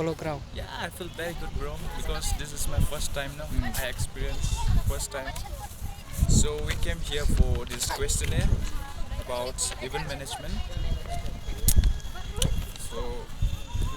Follow crowd. Yeah, I feel very good, bro, because this is my first time now. I experienced first time. So we came here for this questionnaire about event management. So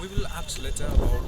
we will ask later about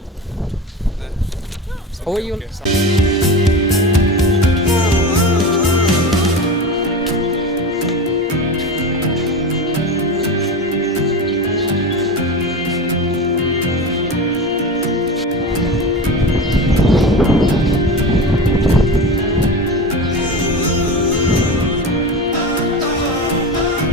that. Oh, you.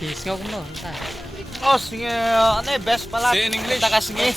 Thì ngâu cũng nổi ta. Oh, sige, ano eh, best pala. Say in English. Taka sige.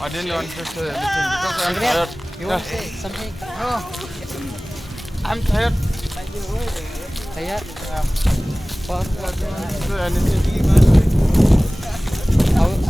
I didn't understand anything because I'm tired. You want to say something? No, I'm tired. Tired? For Do anything.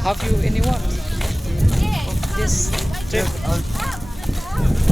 have you anyone of this trip?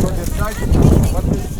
For the night, what is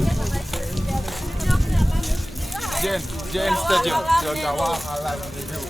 Jane Stadium. Your Jawa Halal review.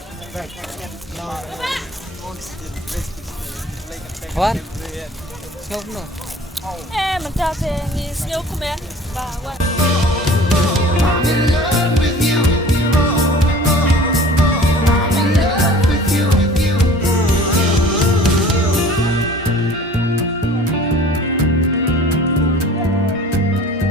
What? Ngâu cũng nổi. Mình cho xe nghi siêu của mẹ và qua.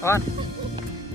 Con.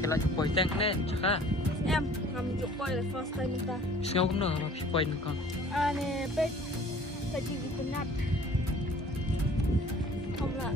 Cái lại chụp quay tên lên chắc à. Em làm chụp quay là first time mình ta. Ngâu cũng nổi mà chụp quay nữa con. Nè, bây giờ chỉ cần nát. Không là